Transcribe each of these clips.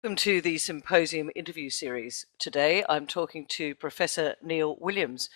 Welcome to the Symposium interview series. Today I'm talking to Professor Neil Williams.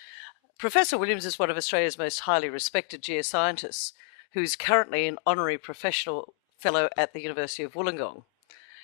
Professor Williams is one of Australia's most highly respected geoscientists who's currently an honorary professional fellow at the University of Wollongong.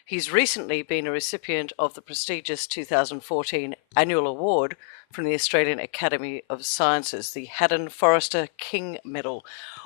He's recently been a recipient of the prestigious 2014 annual award from the Australian Academy of Sciences, the Haddon Forrester King Medal.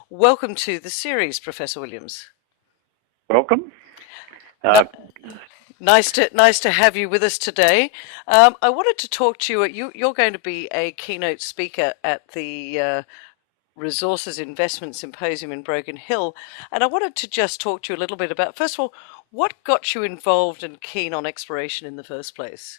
Welcome to the series, Professor Williams. Welcome. Nice to have you with us today. I wanted to talk to you. You're going to be a keynote speaker at the Resources Investment Symposium in Broken Hill, and I wanted to just talk to you a little bit about, first of all, what got you involved and keen on exploration in the first place?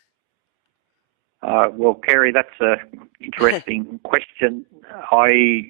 Well, Kerry, that's an interesting question. I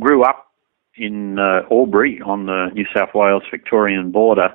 grew up in Albury on the New South Wales-Victorian border,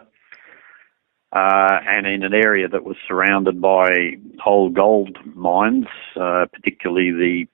and in an area that was surrounded by old gold mines, particularly the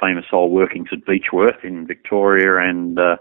famous old workings at Beechworth in Victoria and the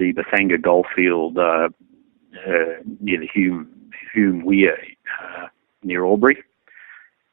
Bethanga goldfield near the Hume Weir near Albury.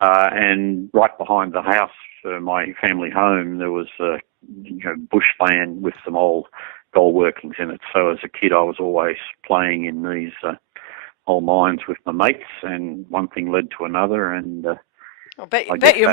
And right behind the house, my family home, there was bushland with some old gold workings in it. So as a kid, I was always playing in these old mines with my mates, and one thing led to another. And I bet your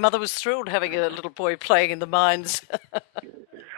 mother was thrilled having a little boy playing in the mines.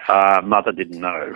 Mother didn't know.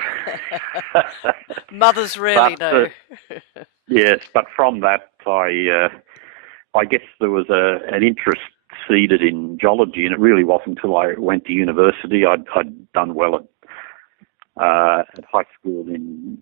Mothers rarely know. Yes, but from that, I guess there was an interest seeded in geology, and it really wasn't until I went to university. I'd done well at high school in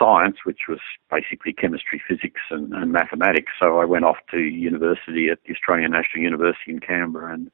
science, which was basically chemistry, physics and mathematics. So I went off to university at the Australian National University in Canberra and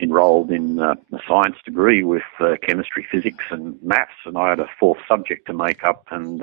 enrolled in a science degree with chemistry, physics and maths. And I had a fourth subject to make up, and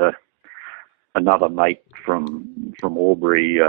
another mate from Albury,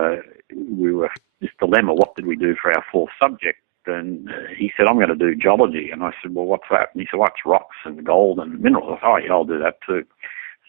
we were this dilemma: what did we do for our fourth subject? And he said, I'm going to do geology. And I said, well, what's that? And he said, what's rocks and gold and minerals? I said, oh, yeah, I'll do that too.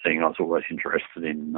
Seeing I was always interested in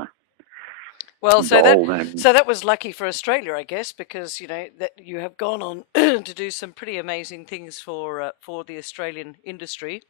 well, so gold. That was lucky for Australia, I guess, because that you have gone on to do some pretty amazing things for the Australian industry.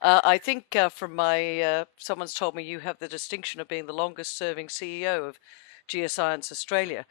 I think from my someone's told me you have the distinction of being the longest-serving CEO of Geoscience Australia.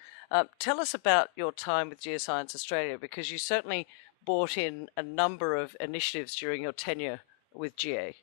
Tell us about your time with Geoscience Australia, because you certainly brought in a number of initiatives during your tenure with GA.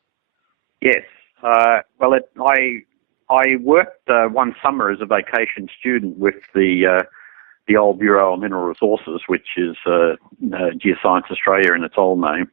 Yes. Well, I worked one summer as a vacation student with the old Bureau of Mineral Resources, which is Geoscience Australia in its old name.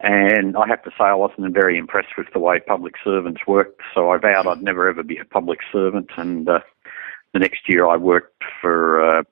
And I have to say I wasn't very impressed with the way public servants worked, so I vowed I'd never ever be a public servant. And the next year I worked for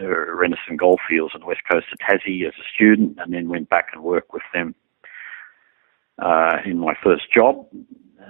Renison Goldfields on the west coast of Tassie as a student, and then went back and worked with them in my first job.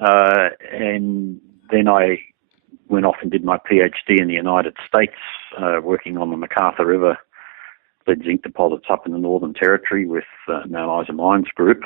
And then I went off and did my PhD in the United States, working on the McArthur River lead zinc deposits up in the Northern Territory with Mount Isa Mines Group.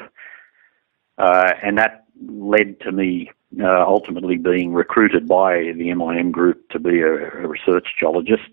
And that led to me ultimately being recruited by the MIM Group to be a research geologist.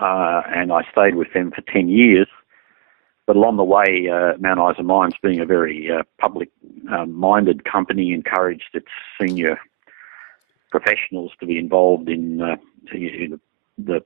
And I stayed with them for 10 years. But along the way, Mount Isa Mines, being a very public-minded company, encouraged its senior professionals to be involved in the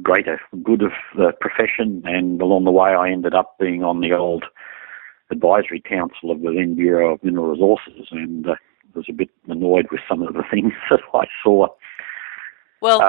greater good of the profession. And along the way, I ended up being on the old advisory council of the then Bureau of Mineral Resources, and was a bit annoyed with some of the things that I saw. Well,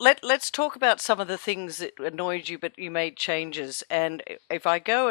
let's talk about some of the things that annoyed you, but you made changes. And if I go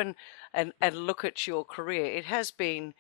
and look at your career, it has been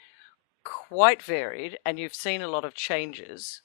quite varied, and you've seen a lot of changes.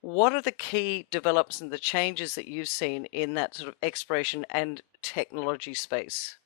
What are the key developments and the changes that you've seen in that sort of exploration and technology space?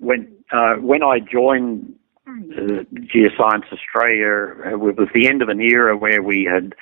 When I joined Geoscience Australia, it was the end of an era where we had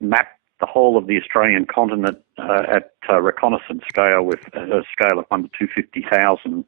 mapped the whole of the Australian continent at reconnaissance scale, with a scale of 1 to 250,000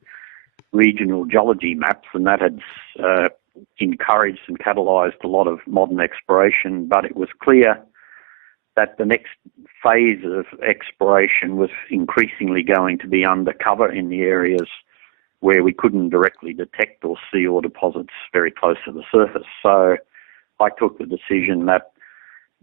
regional geology maps, and that had encouraged and catalysed a lot of modern exploration. But it was clear that the next phase of exploration was increasingly going to be undercover in the areas where we couldn't directly detect or see ore deposits very close to the surface. So I took the decision that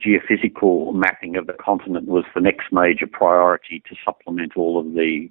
geophysical mapping of the continent was the next major priority to supplement all of the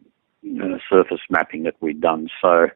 surface mapping that we'd done. So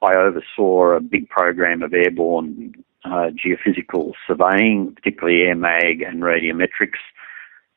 I oversaw a big program of airborne geophysical surveying, particularly air mag and radiometrics,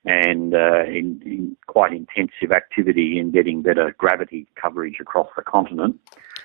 and in quite intensive activity in getting better gravity coverage across the continent.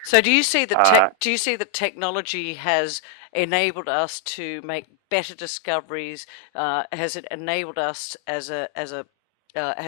So do you see that technology has enabled us to make better discoveries? Has it enabled us has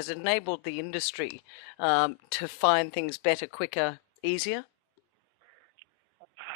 enabled the industry to find things better, quicker, easier?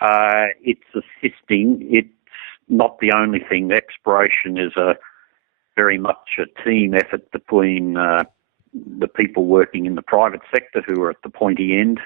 It's assisting. It's not the only thing. Exploration is very much a team effort between the people working in the private sector who are at the pointy end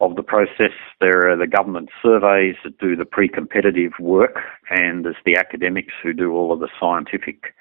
of the process. There are the government surveys that do the pre-competitive work, and there's the academics who do all of the scientific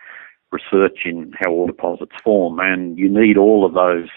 research in how ore deposits form. And you need all of those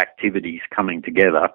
activities coming together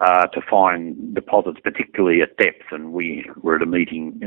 to find deposits, particularly at depth. And we were at a meeting,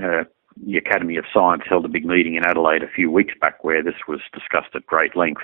the Academy of Science held a big meeting in Adelaide a few weeks back where this was discussed at great length.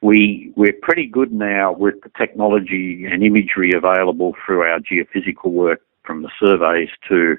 We're pretty good now with the technology and imagery available through our geophysical work from the surveys to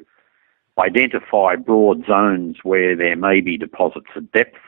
identify broad zones where there may be deposits at depth.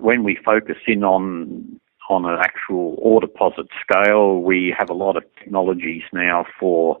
When we focus in on an actual ore deposit scale, we have a lot of technologies now for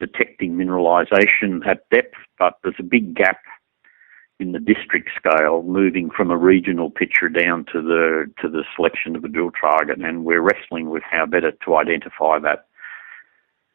detecting mineralisation at depth, but there's a big gap in the district scale, moving from a regional picture down to the selection of a drill target, and we're wrestling with how better to identify that.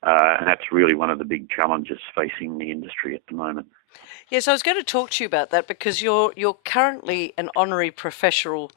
And that's really one of the big challenges facing the industry at the moment. Yes, I was going to talk to you about that because you're currently an honorary professorial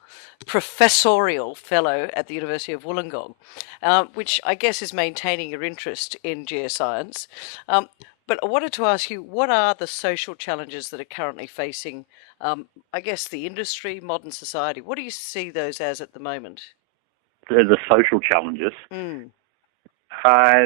fellow at the University of Wollongong, which I guess is maintaining your interest in geoscience. But I wanted to ask you, what are the social challenges that are currently facing, I guess, the industry, modern society? What do you see those as at the moment? The social challenges. Mm.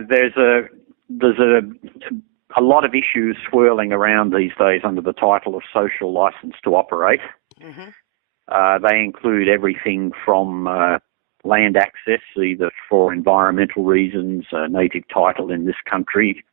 There's a lot of issues swirling around these days under the title of social license to operate. Mm-hmm. They include everything from land access, either for environmental reasons, native title in this country,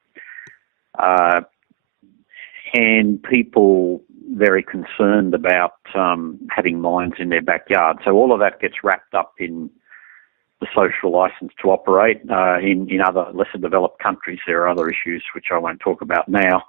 and people very concerned about having mines in their backyard. So all of that gets wrapped up in the social license to operate. In other lesser developed countries, there are other issues which I won't talk about now.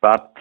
But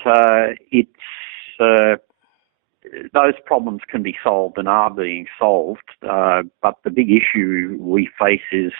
those problems can be solved and are being solved. But the big issue we face is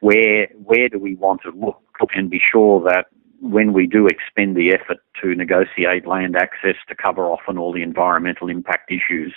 where do we want to look and be sure that when we do expend the effort to negotiate land access to cover off on all the environmental impact issues,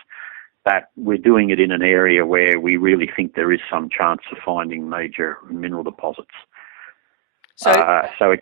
that we're doing it in an area where we really think there is some chance of finding major mineral deposits. So it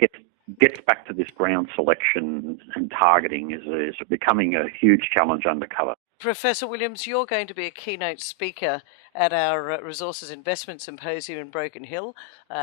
gets back to this ground selection and targeting is becoming a huge challenge undercover. Professor Williams, you're going to be a keynote speaker at our Resources Investment Symposium in Broken Hill.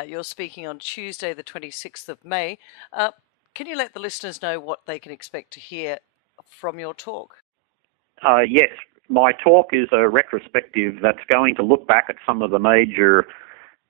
You're speaking on Tuesday, the 26th of May. Can you let the listeners know what they can expect to hear from your talk? Yes. My talk is a retrospective that's going to look back at some of the major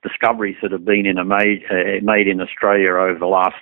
discoveries that have been made in Australia over the last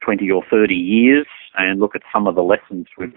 20 or 30 years and look at some of the lessons we've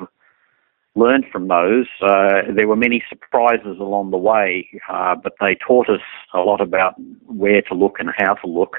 learned from those. There were many surprises along the way, but they taught us a lot about where to look and how to look.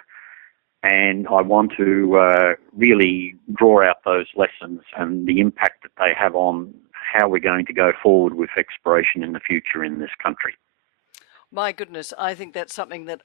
And I want to really draw out those lessons and the impact that they have on how we're going to go forward with exploration in the future in this country. My goodness, I think that's something that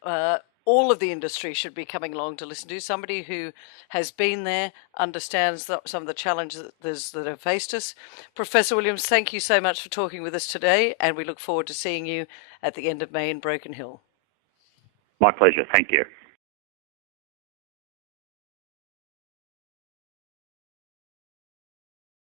all of the industry should be coming along to listen to. Somebody who has been there, understands some of the challenges that have faced us. Professor Williams, thank you so much for talking with us today, and we look forward to seeing you at the end of May in Broken Hill. My pleasure. Thank you.